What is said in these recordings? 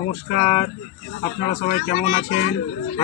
নমস্কার, আপনারা সবাই কেমন আছেন?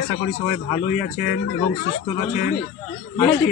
আশা করি সবাই ভালোই আছেন এবং সুস্থ আছেন। আজকে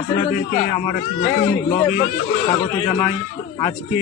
আপনাদেরকে আমার একটি নতুন ব্লগে স্বাগত জানাই। আজকে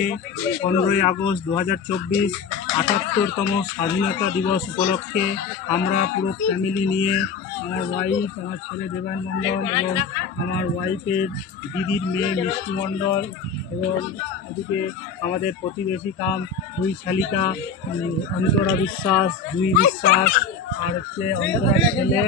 15ই আগস্ট 2024 78তম স্বাধীনতা দিবস উপলক্ষে আমরা পুরো ফ্যামিলি নিয়ে আমার ওয়াইফ, আমার ছেলে দেবান মণ্ডল এবং আমার ওয়াইফের দিদির মেয়ে মিষ্টি মণ্ডল এবং এদিকে আমাদের প্রতিবেশী কাম দুই শালিকা অন্তরা বিশ্বাস, জুই বিশ্বাস আর হচ্ছে অন্তরার ছেলে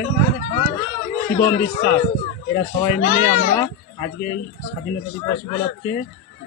শিবম বিশ্বাস। এরা সবাই মিলে আমরা আজকে এই স্বাধীনতা দিবস উপলক্ষে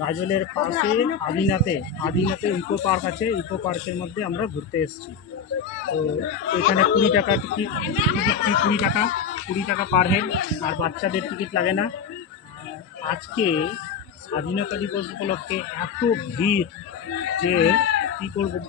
গাজলের পাশে আদিনাতে ইকো পার্ক আছে, ইকো পার্কের মধ্যে আমরা ঘুরতে এসেছি। তো এখানে 20 টাকা টিকিট, 20 টাকা পার হেড, আর বাচ্চাদের টিকিট লাগে না। আজকে স্বাধীনতা দিবস উপলক্ষে এত ভিড় যে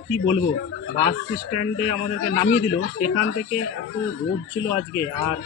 কী বলবো। বাস স্ট্যান্ডে আমাদেরকে নামিয়ে দিল, সেখান থেকে এত রোদ ছিল আজকে আর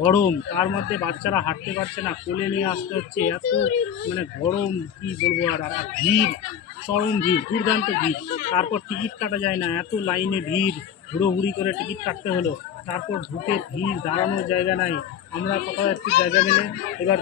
গরম, তার মধ্যে বাচ্চারা হাঁটতে পারছে না, কোলে নিয়ে আসতে হচ্ছে, এত গরম কী বলবো। আর ভিড়, চরম ভিড়, দুর্দান্ত ভিড়। তারপর টিকিট কাটা যায় না, এত লাইনে ভিড়, হুড়োহুড়ি করে টিকিট কাটতে হলো। তারপর ঢুকে ভিড়, দাঁড়ানোর জায়গা নাই। আমরা কোথাও একটু জায়গা মিলে এবার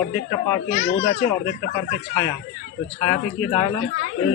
অর্ধেকটা পার্কে রোদ আছে, অর্ধেকটা পার্কে ছায়া, তো ছায়াতে গিয়ে দাঁড়ালাম।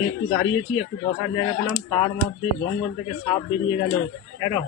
একটু দাঁড়িয়েছি, একটু বসার জায়গা পেলাম, তার মধ্যে জঙ্গল থেকে সাপ বেরিয়ে গেল। একটা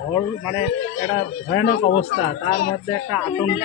একটা ভয়ানক অবস্থা, তার মধ্যে একটা আতঙ্ক,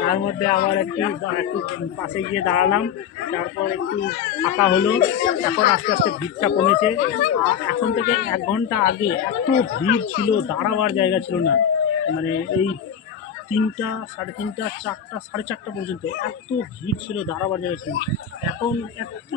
তার মধ্যে আবার একটু পাশে গিয়ে দাঁড়ালাম। তারপর একটু ফাঁকা হলো, এখন আস্তে আস্তে ভিড়টা কমেছে। আর এখন থেকে 1 ঘন্টা আগে এত ভিড় ছিল, দাঁড়াবার জায়গা ছিল না। এই 3টা, 3:30, 4টা, 4:30 পর্যন্ত এত ভিড় ছিল, দাঁড়াবার জায়গা ছিল। এখন একটু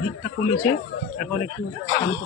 ভিড়টা কমেছে, এখন একটু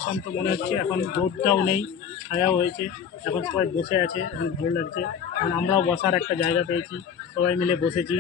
শান্ত মনে হচ্ছে। এখন রোদটাও নেই, ছায়াও হয়েছে, এখন সবাই বসে আছে, এখন ভালো লাগছে। এখন আমরাও বসার একটা জায়গা পেয়েছি, সবাই মিলে বসেছি,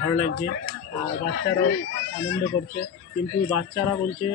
ভালো লাগছে। আর বাচ্চারাও আনন্দ করছে, কিন্তু বাচ্চারা বলছে,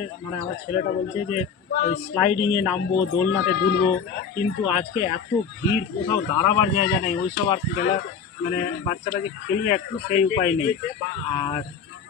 আমার ছেলেটা বলছে যে ওই স্লাইডিংয়ে নামবো, দোলনাতে দুলবো, কিন্তু আজকে এত ভিড়, কোথাও দাঁড়াবার জায়গা নেই। ওইসব আর খেলা বাচ্চারা যে খেলবে একটু, সেই উপায় নেই। আর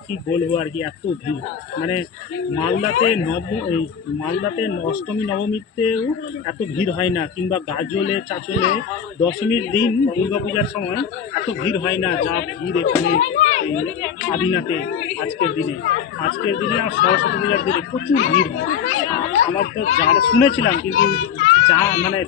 কি বলবো আর কি, এত ভিড়। মালদাতে অষ্টমী নবমীতেও এত ভিড় হয় না, কিংবা গাজলে চাচলে দশমীর দিন দুর্গাপূজার সময় এত ভিড় হয় না যা ভিড় এখানে এই আদিনাতে আজকের দিনে আর সরস্বতী পূজার দিনে প্রচুর ভিড় হয়। আমার তো যারা শুনেছিলাম, কিন্তু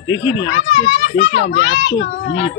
দেখিনি, আজকে দেখলাম যে এত ভিড়।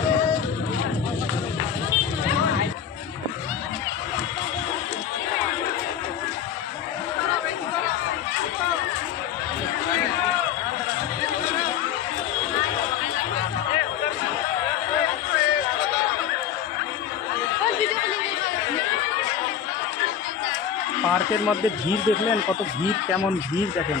পার্কের মধ্যে ভিড় দেখলেন, কত ভিড়, কেমন ভিড় দেখেন।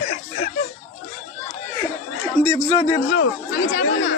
আমি যাবো না।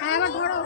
হ্যাঁ আবার ধরো।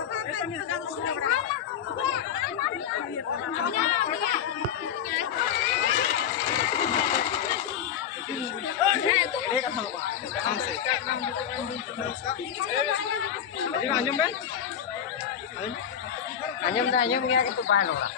Anyam gaya gitu bahan orang.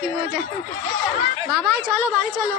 কি মজা বাবাই, চলো বাড়ি চলো।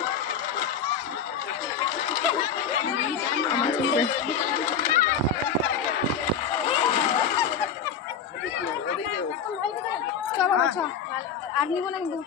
আর নিব না, কিন্তু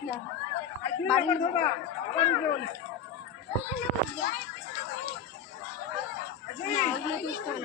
বাড়ি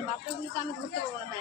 বাচ্চাগুলোকে আমি ধরতে পারবো না,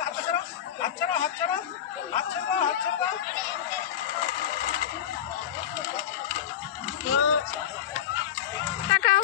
হাত ছাড়ো, হাত ছাড়ো, হাত ছাড়ো, হাত ছাড়ো, হাত ছাড়ো। তাকাও।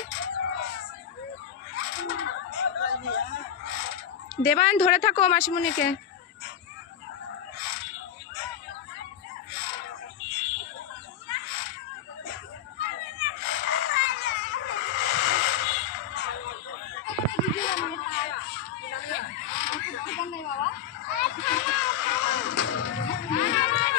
দেবায়ন ধরে থাকো মাসিমণিকে।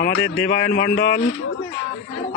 আমাদের দেবায়ন মণ্ডল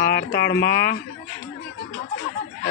আর তার মা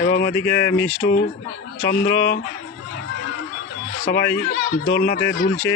এবং ওদিকে মিষ্টু চন্দ্র সবাই দোলনাতে দুলছে।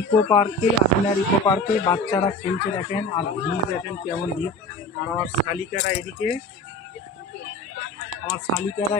ইকো পার্কে, আপনার ইকো পার্কে বাচ্চারা খেলছে দেখেন, আর ভিড় দেখেন কেমন ভিড়। আর আমার শালিকারা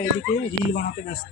এদিকে রিল বানাতে ব্যস্ত।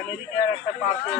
আমেরিকার একটা পার্কে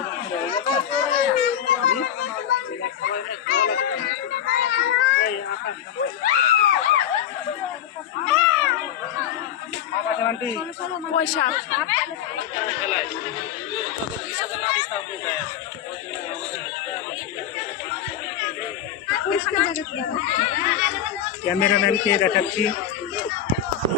পয়সা ক্যামেরাম্যানকে দেখাচ্ছি।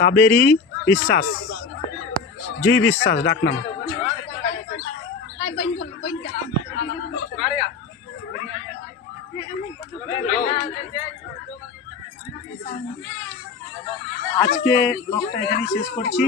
কাবেরী বিশ্বাস, জুই বিশ্বাস ডাকনাম। আজকে ব্লগটা এখানেই শেষ করছি।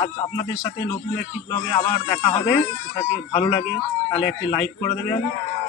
আজ আপনাদের সাথে নতুন একটি ব্লগে আবার দেখা হবে। তাকে ভালো লাগে তাহলে একটি লাইক করে দেবেন,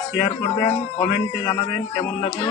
শেয়ার করবেন, কমেন্টে জানাবেন কেমন লাগলো,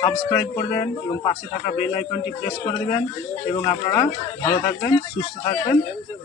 সাবস্ক্রাইব করবেন এবং পাশে থাকা বেল আইকনটি প্রেস করে দেবেন। এবং আপনারা ভালো থাকবেন, সুস্থ থাকবেন।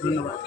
ধন্যবাদ।